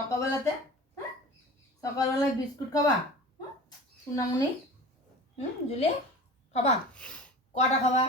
সকালবেলাতে? হ্যাঁ, সকালবেলায় বিস্কুট খাবা? সোনামণি, জুলি, খাবা? কটা খাবা?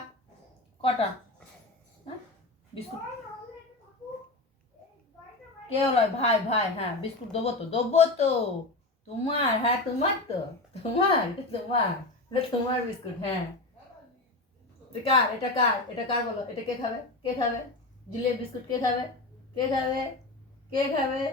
কটা? হ্যাঁ, বিস্কুট কে হলো? ভাই ভাই, হ্যাঁ বিস্কুট দেবো তো, দেবো তো। তোমার, হ্যাঁ তোমার তো, তোমার, এটা তোমার, এটা তোমার বিস্কুট। হ্যাঁ, এটা কার? এটা কার? এটা কার বলো? এটা কে খাবে? কে খাবে? জুলির বিস্কুট কে খাবে? কে খাবে? কে খাবে?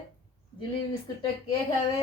জুলির বিস্কুটটা কে খাবে?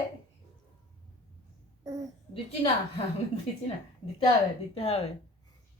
দিচ্ছি না, আমি দিচ্ছি না, দিতে হবে, দিতে হবে।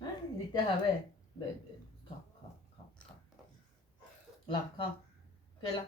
হ্যাঁ, দিতে হবে। খাও খাও খাও খাও, লাভ খাও, খেলা,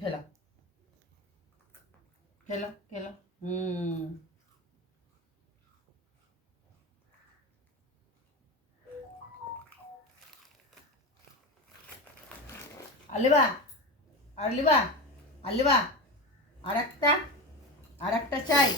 খেলা, খেলো খেলো। আলিবা, আলিবা, আলিবা, আর একটা, আর একটা চাই,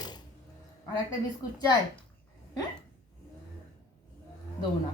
আর একটা বিস্কুট চাই। হ্যাঁ, দেবো না,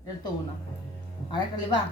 এটা দেবো না। আর একটা লিবা?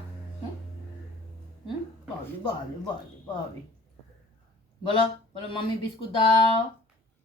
হুম, বাবলি বাবলি বাবলি বাবলি। বলো, বলো মাম্মি বিস্কুট দাও।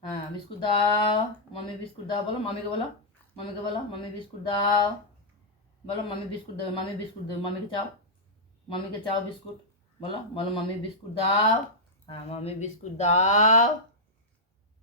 হ্যাঁ, বিস্কুট দাও, মাম্মি বিস্কুট দাও, বলো মাম্মিকে, বলো মাম্মিকে, বলো মাম্মি বিস্কুট দাও, বলো মাম্মি বিস্কুট দেবে, মাম্মি বিস্কুট দেবে, মাম্মিকে চাও, মাম্মিকে চাও বিস্কুট, বলো বলো মাম্মি বিস্কুট দাও। হ্যাঁ, মাম্মি বিস্কুট দাও।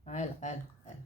হ্যাঁ, হ্যাঁ, হ্যাঁ।